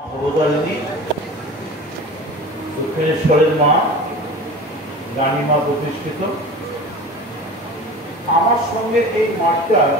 অবতারিণী দক্ষিণেশ্বরের মা রানীমা প্রতিষ্ঠিত। আমার সঙ্গে এই মাঠটার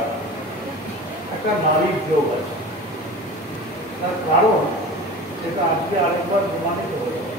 একটা নারীর যোগ আছে, তার কারণ সেটা আজকে আরেকবার প্রমাণিত হয়ে গেল।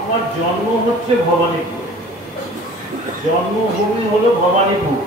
আমার জন্ম হচ্ছে ভবানীপুর, জন্মভূমি হলো ভবানীপুর,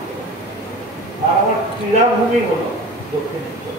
আর আমার ক্রীড়াভূমি হলো দক্ষিণেশ্বর।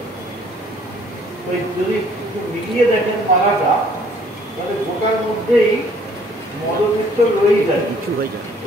ওই যদি একটু মিলিয়ে দেখেন পাড়াটা, তাহলে গোটার মধ্যেই মদন মিত্র রয়েই যায়।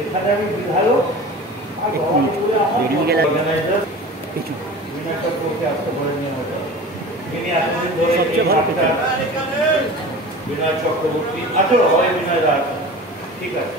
এখানে আমি বিধায়ক, আর ভবানীপুরে আমার অর্গানাইজার বিনা চক্রবর্তী আসতে পারে নিয়ে যিনি এতদিন ধরে বিনয় চক্রবর্তী আছো, হয় বিনয় রাজ, ঠিক আছে।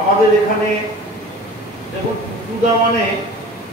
আমাদের এখানে দেখুন টুটুদা মানে,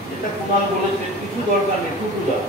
যেটা কুমার বলেছে, কিছু দরকার নেই, টুটুদা।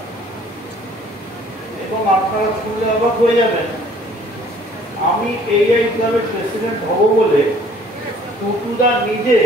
এবং আপনারা শুনলে অবাক হয়ে যাবেন, আমি এই ক্লাবের প্রেসিডেন্ট হব বলে টুটুদা নিজে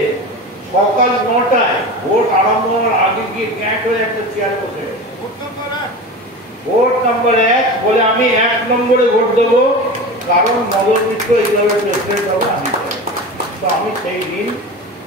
সকাল 9টায় ভোট আরম্ভ হওয়ার আগে গিয়ে ক্যাট হয়ে একটা চেয়ারে বসে ভোট নাম্বার 1 বলে আমি 1 নম্বরে ভোট দেবো, কারণ মদন মিত্র এই ক্লাবের প্রেসিডেন্ট হবে আমি। তো আমি সেই দিন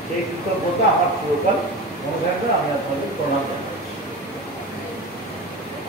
সেই কৃতজ্ঞতা আমার পুরোটা মনে থাকবে, আমি আপনাদের প্রণাম জানাচ্ছি।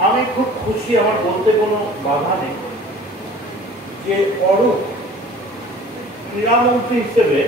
আমি খুব খুশি, আমার বলতে কোনো বাধা নেই, যে অরূপ ক্রীড়ামন্ত্রী হিসেবে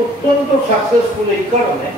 অত্যন্ত সাকসেসফুল। এই কারণে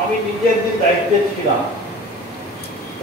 আমি নিজে একদিন দায়িত্বে ছিলাম,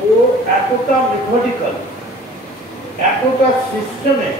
ও এতটা মেথডিক্যাল, এতটা সিস্টেমে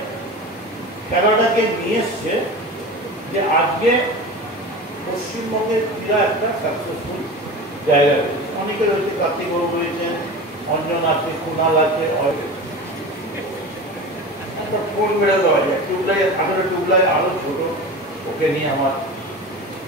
খেলাটাকে নিয়ে এসছে যে আজকে পশ্চিমবঙ্গের ক্রীড়া একটা সাকসেসফুল জায়গা রয়েছে। অনেকে রয়েছে, কার্তিক বাবু রয়েছেন, অঞ্জন আছে, কুণাল আছে, একটা ফোন বেড়ে দেওয়া যায়। টুবলাই আসলে টুবলাই আরো ছোট, ওকে নিয়ে আমার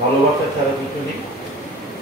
ভালোবাসা ছাড়া কিছু নেই।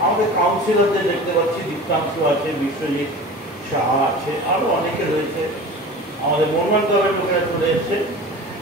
আমাদের কাউন্সিলরদের দেখতে পাচ্ছি, দীপ্তাংশু আছে, বিশ্বজিৎ সাহা আছে, আরো অনেকে রয়েছে। আমাদের মোহনবাগান ক্লাবের লোকেরা চলে এসছে।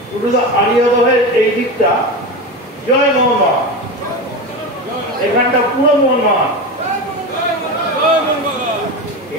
টুটুদা হারিয়ে দেওয়া এই দিকটা, জয় মোহনবাগান, এখানটা পুরো মোহনবাগান।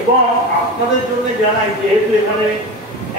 এবং আপনাদের জন্য জানাই, যেহেতু এখানে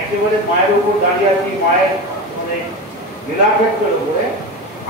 একেবারে মায়ের উপর দাঁড়িয়ে আছি, মায়ের মানে লীলাক্ষেত্রের উপরে,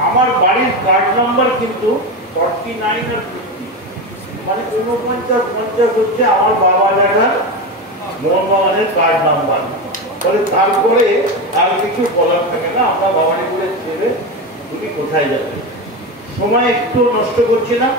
আমার বাড়ির কার্ড নাম্বার কিন্তু 49 আর 50, মানে 49-50 হচ্ছে আমার বাবা দাদার মোহনবাগানের কার্ড নাম্বার। ফলে তারপরে আর কিছু বলার থাকে না, আমরা ভবানীপুরের ছেলে, তুমি কোথায় যাবে। সময় একটু নষ্ট করছি না।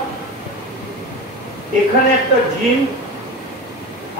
এখানে একটা জিম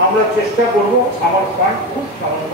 আমরা চেষ্টা করব, আমার ফান্ড খুব সামান্য,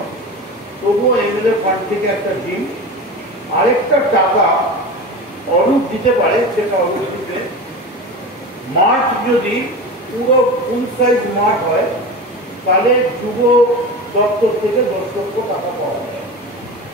তবুও এমএলএ ফান্ড থেকে একটা জিম, আরেকটা টাকা অরূপ দিতে পারে, সেটা অরূপ দিতে। মাঠ যদি পুরো ফুল সাইজ মাঠ হয়, তাহলে যুব দপ্তর থেকে 10 লক্ষ টাকা পাওয়া যায়।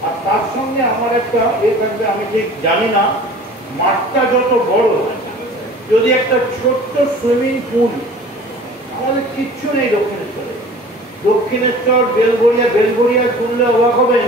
আর তার সঙ্গে আমার একটা থাকবে, আমি ঠিক জানি না, মাঠটা যত বড়, যদি একটা ছোট্ট সুইমিং পুল, আমাদের কিচ্ছু নেই দক্ষিণেশ্বরে, দক্ষিণেশ্বর বেলগড়িয়া শুনলে অবাক হবেন,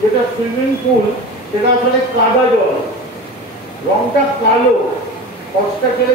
যেটা সুইমিং পুল সেটা আসলে কাদা জল, রংটা কালো, কষ্টা খেলে